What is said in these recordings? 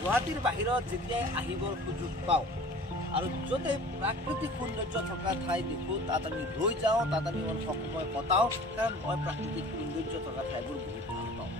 গুৱাহাটীৰ বাহিৰত যেতিয়াই আহিবৰ সুযোগ পাওঁ আৰু য'তে প্ৰাকৃতিক সৌন্দৰ্য থকা ঠাই দেখোঁ তাত আমি ৰৈ যাওঁ, তাত আমি সময় কটাওঁ, কাৰণ মই প্ৰাকৃতিক সৌন্দৰ্য থকা ঠাইবোৰ বহুত ভাল পাওঁ।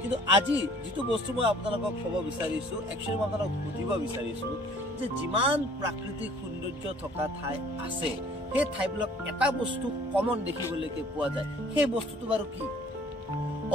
কিন্তু আজি যিটো বস্তু মই আপোনালোকক ক'ব বিচাৰিছোঁ, একচুৱেলি মই আপোনালোকক সুধিব বিচাৰিছোঁ যে যিমান প্ৰাকৃতিক সৌন্দৰ্য থকা ঠাই আছে সেই ঠাইবিলাক এটা বস্তু কমন দেখিবলৈকে পোৱা যায়। সেই বস্তুটো বাৰু কি?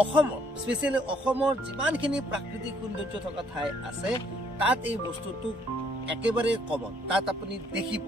অসমৰ স্পেচিয়েলি অসমৰ যিমানখিনি প্ৰাকৃতিক সৌন্দৰ্য থকা ঠাই আছে তাত এই বস্তুটো একেবাৰে কমন, তাত আপুনি দেখিব।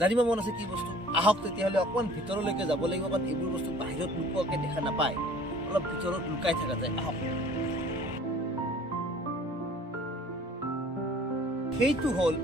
জানিব মন আছে কি বস্তু? আহক তেতিয়াহ'লে অকণমান ভিতৰলৈকে যাব লাগিব, কাৰণ এইবোৰ বস্তু বাহিৰত নোপোৱাকৈ দেখা নাপায়, অলপ ভিতৰত লুকাই থকা যায়। আহক। সেইটো হ'ল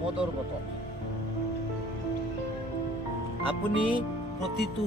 মদৰ বটল। আপুনি প্ৰতিটো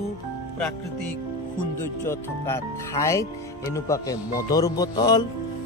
প্ৰাকৃতিক সৌন্দৰ্য থকা ঠাইত এনেকুৱাকে মদৰ বটল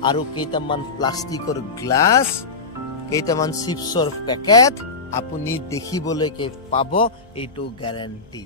আৰু কেইটামান প্লাষ্টিকৰ গ্লাছ, কেইটামান চিপছৰ পেকেট আপুনি দেখিবলৈকে পাব, এইটো গেৰাণ্টি।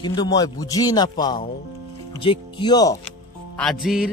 কিন্তু মই বুজি নাপাওঁ যে কিয় আজিৰ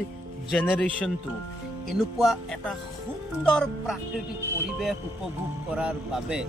জেনেৰেশ্যনটো এনেকুৱা এটা সুন্দৰ প্ৰাকৃতিক পৰিৱেশ উপভোগ কৰাৰ বাবে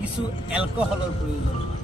কিছু এলকহলৰ প্ৰয়োজন হয়।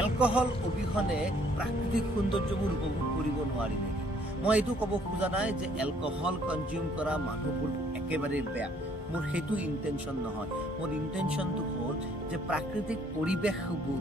এলকহল অবিহনে প্ৰাকৃতিক সৌন্দৰ্যবোৰ উপভোগ কৰিব নোৱাৰি নেকি? মই এইটো ক'ব খোজা নাই যে এলকহল কনজিউম কৰা মানুহবোৰ একেবাৰে বেয়া, মোৰ সেইটো ইণ্টেনশ্যন নহয়। মোৰ ইণ্টেনশ্যনটো হ'ল যে প্ৰাকৃতিক পৰিৱেশবোৰ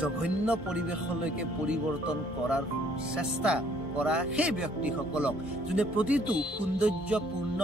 জঘন্য পৰিৱেশলৈকে পৰিৱৰ্তন কৰাৰ চেষ্টা কৰা সেই ব্যক্তিসকলক, যোনে প্ৰতিটো সৌন্দৰ্যপূৰ্ণ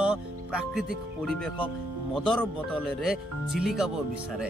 প্ৰাকৃতিক পৰিৱেশক মদৰ বটলেৰে জিলিকাব বিচাৰে।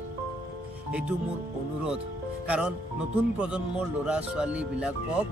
এইটো মোৰ অনুৰোধ, কাৰণ নতুন প্ৰজন্মৰ ল'ৰা ছোৱালীবিলাকক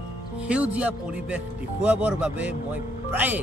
সেউজীয়া পৰিৱেশ দেখুৱাবৰ বাবে মই প্ৰায়ে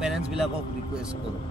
পেৰেণ্টছবিলাকক ৰিকুৱেষ্ট কৰোঁ।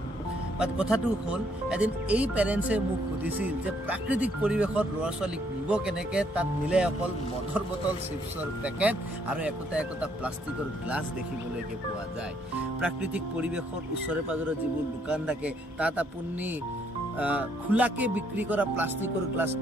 বাট কথাটো হ'ল, এদিন এই পেৰেণ্টছে মোক সুধিছিল যে প্ৰাকৃতিক পৰিৱেশত ল'ৰা ছোৱালীক নিব কেনেকৈ? তাত নিলে অকল মদৰ বটল, চিপছৰ পেকেট আৰু একোটা প্লাষ্টিকৰ গ্লাছ দেখিবলৈকে পোৱা যায়। প্ৰাকৃতিক পৰিৱেশৰ ওচৰে পাজৰে যিবোৰ দোকান থাকে তাত আপুনি খোলাকৈ বিক্ৰী কৰা প্লাষ্টিকৰ গ্লাছ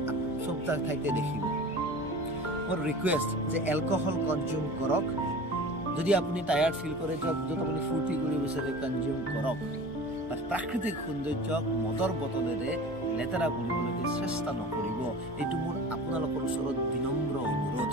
চব ঠাইতে দেখিব। মোৰ ৰিকুৱেষ্ট যে এলকহল কনজিউম কৰক, যদি আপুনি টায়াৰ্ড ফিল কৰে, য'ত আপুনি ফূৰ্তি কৰিব বিচাৰে কনজিউম কৰক, প্ৰাকৃতিক সৌন্দৰ্যক মদৰ বটলেৰে লেতেৰা কৰিবলৈকে চেষ্টা নকৰিব। এইটো মোৰ আপোনালোকৰ ওচৰত বিনম্ৰ অনুৰোধ।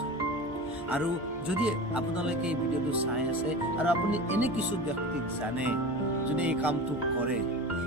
আৰু যদি আপোনালোকে এই ভিডিঅ'টো চাই আছে আৰু আপুনি এনে কিছু ব্যক্তিক জানে যোনে এই কামটো কৰে,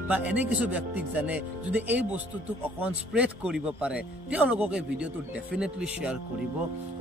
বা এনে কিছু ব্যক্তিক জানে যোনে এই বস্তুটোক অকণমান স্প্ৰেড কৰিব পাৰে, তেওঁলোকক এই ভিডিঅ'টো ডেফিনেটলি শ্বেয়াৰ কৰিব।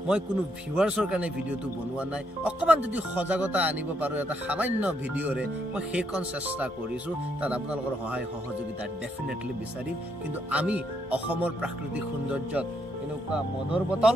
মই কোনো ভিউৱাৰ্ছৰ কাৰণে ভিডিঅ'টো বনোৱা নাই, অকণমান যদি সজাগতা আনিব পাৰোঁ এটা সামান্য ভিডিঅ'ৰে, মই সেইকণ চেষ্টা কৰিছোঁ। তাত আপোনালোকৰ সহায় সহযোগিতা ডেফিনেটলি বিচাৰিম। কিন্তু আমি অসমৰ প্ৰাকৃতিক সৌন্দৰ্যত এনেকুৱা মদৰ বটল,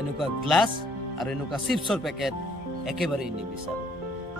এনেকুৱা গ্লাছ আৰু এনেকুৱা চিপছৰ পেকেট একেবাৰেই নিবিচাৰোঁ।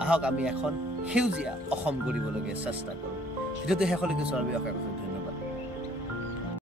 আহক আমি এখন সেউজীয়া অসম কৰিবলৈকে চেষ্টা কৰোঁ। ভিডিঅ'টো শেষলৈকে চোৱাৰ বাবে অশেষ ধন্যবাদ।